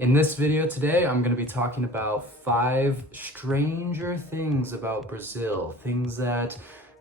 In this video today, I'm going to be talking about 5 stranger things about Brazil, things that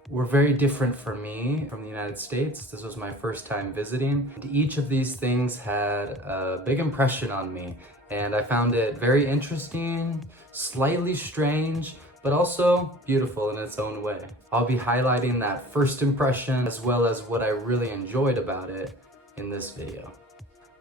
were very different for me from the United States. This was my first time visiting. And each of these things had a big impression on me, and I found it very interesting, slightly strange, but also beautiful in its own way. I'll be highlighting that first impression as well as what I really enjoyed about it in this video.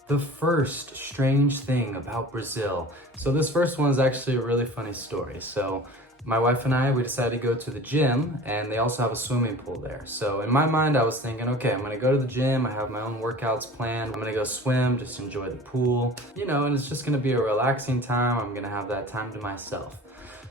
The first strange thing about Brazil. So this first one is actually a really funny story. So my wife and I, we decided to go to the gym, and they also have a swimming pool there. So in my mind, I was thinking, okay, I'm gonna go to the gym. I have my own workouts planned. I'm gonna go swim, just enjoy the pool, and it's just gonna be a relaxing time. I'm gonna have that time to myself.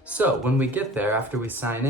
So when we get there, after we sign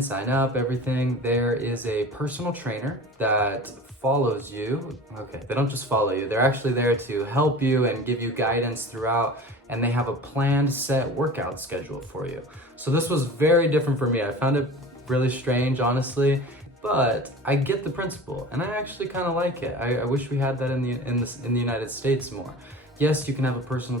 up, everything, there is a personal trainer that follows you. Okay, they don't just follow you, they're actually there to help you and give you guidance throughout, and they have a planned set workout schedule for you. So this was very different for me. I found it really strange, honestly, but I get the principle and I actually kind of like it. I wish we had that in the United States more. Yes, you can have a personal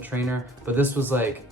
trainer, but this was like,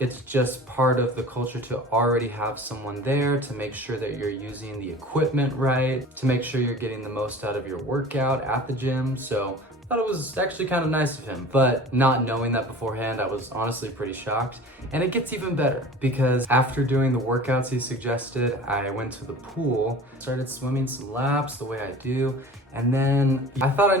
it's just part of the culture to already have someone there to make sure that you're using the equipment right, to make sure you're getting the most out of your workout at the gym. So I thought it was actually kind of nice of him, but not knowing that beforehand, I was honestly pretty shocked. And it gets even better because after doing the workouts he suggested, I went to the pool, started swimming some laps the way I do, and then I thought I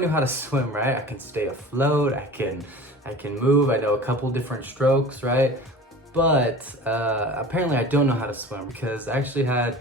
knew how to swim, right? I can stay afloat, I can move, I know a couple different strokes, right? But apparently I don't know how to swim because I actually had,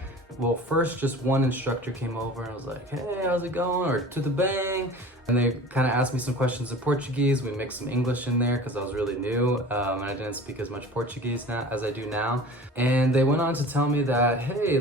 first just one instructor came over and was like, hey, how's it going? Or to the bang. And they kind of asked me some questions in Portuguese. We mixed some English in there because I was really new and I didn't speak as much Portuguese now as I do now. And they went on to tell me that, hey,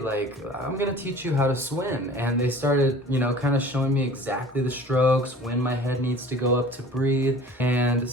I'm gonna teach you how to swim. And they started, kind of showing me exactly the strokes, when my head needs to go up to breathe. And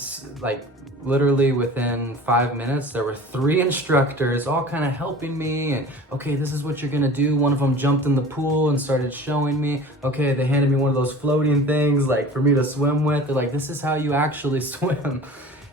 literally within 5 minutes, there were 3 instructors all kind of helping me and, okay, this is what you're gonna do. One of them jumped in the pool and started showing me. Okay, they handed me one of those floating things for me to swim with. They're like, this is how you actually swim.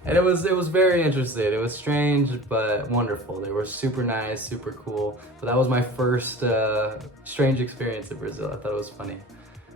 And it was very interesting. It was strange, but wonderful. They were super nice, super cool. So that was my first strange experience in Brazil. I thought it was funny.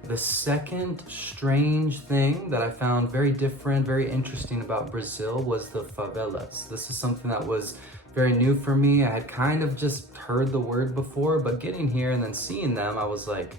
The second strange thing that I found very different, very interesting about Brazil was the favelas. This is something that was very new for me. I had kind of just heard the word before, but getting here and then seeing them, I was like,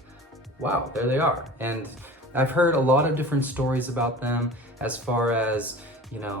wow, there they are. And I've heard a lot of different stories about them as far as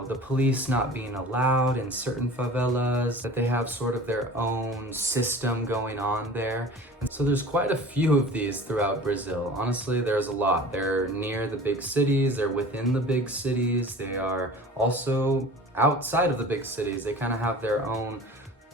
the police not being allowed in certain favelas, that they have sort of their own system going on there. And so there's quite a few of these throughout Brazil. Honestly, there's a lot. They're near the big cities, they're within the big cities, they are also outside of the big cities. They kind of have their own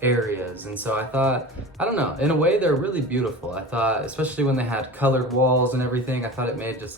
areas. And so I thought, I don't know, in a way they're really beautiful. I thought, especially when they had colored walls and everything, I thought it made just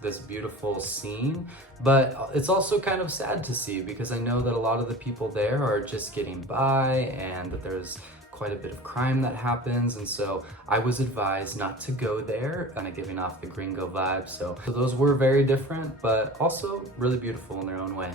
this beautiful scene. But it's also kind of sad to see because I know that a lot of the people there are just getting by and that there's quite a bit of crime that happens. And so I was advised not to go there, kind of giving off the gringo vibe. So those were very different, but also really beautiful in their own way.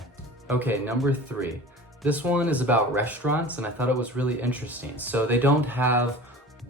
Okay, number 3. This one is about restaurants, and I thought it was really interesting. So they don't have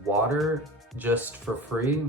water just for free,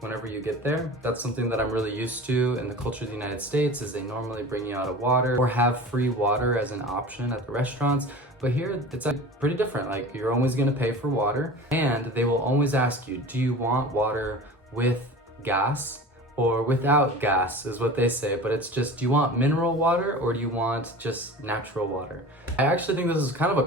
whenever you get there. That's something that I'm really used to in the culture of the United States, is they normally bring you out of water or have free water as an option at the restaurants. But here, it's pretty different. You're always gonna pay for water, and they will always ask you, do you want water with gas or without gas, is what they say. But it's just, do you want mineral water or do you want just natural water? I actually think this is kind of a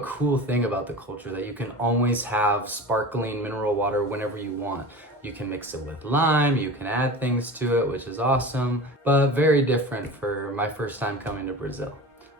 cool thing about the culture, that you can always have sparkling mineral water whenever you want. You can mix it with lime, you can add things to it, which is awesome, but very different for my first time coming to Brazil.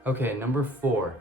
Okay, number 4.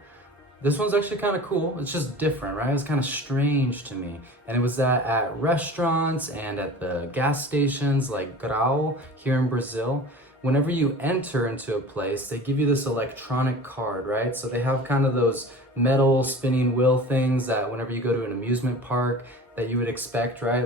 This one's actually kind of cool. It's just different, right? It's kind of strange to me. And it was that at restaurants and at the gas stations like Grau here in Brazil, whenever you enter into a place, they give you this electronic card, right? So they have kind of those metal spinning wheel things that whenever you go to an amusement park that you would expect, right?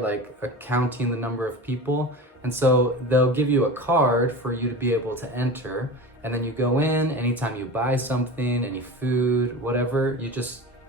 Counting the number of people. And so they'll give you a card for you to be able to enter. And then you go in, anytime you buy something, any food, whatever,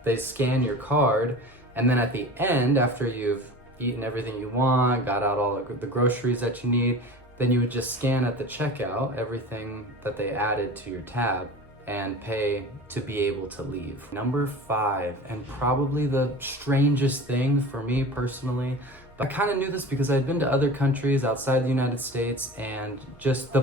they scan your card. And then at the end, after you've eaten everything you want, got out all the groceries that you need, then you would just scan at the checkout everything that they added to your tab and pay to be able to leave. Number 5, and probably the strangest thing for me personally, but I kind of knew this because I'd been to other countries outside the United States, and just the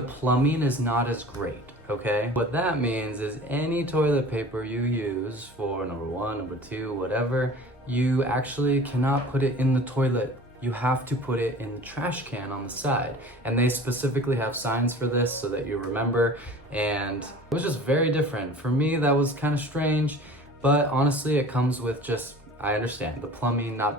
plumbing is not as great, okay? What that means is any toilet paper you use for number 1, number 2, whatever, you actually cannot put it in the toilet. You have to put it in the trash can on the side. And they specifically have signs for this so that you remember. And it was just very different. For me, that was kind of strange, but honestly, it comes with just, I understand, the plumbing not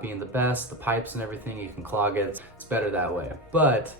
being the best, the pipes and everything, you can clog it. It's better that way. But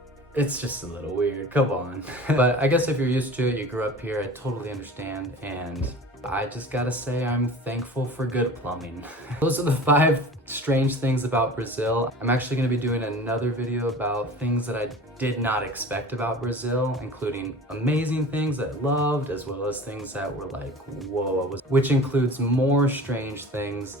it's just a little weird, come on. But I guess if you're used to it, you grew up here, I totally understand. And I just gotta say I'm thankful for good plumbing. Those are the 5 strange things about Brazil. I'm actually gonna be doing another video about things that I did not expect about Brazil, including amazing things that I loved, as well as things that were like, whoa, which includes more strange things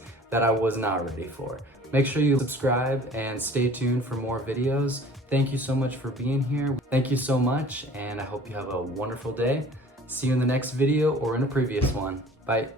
that I was not ready for. Make sure you subscribe and stay tuned for more videos. Thank you so much for being here. Thank you so much, and I hope you have a wonderful day. See you in the next video or in a previous one. Bye.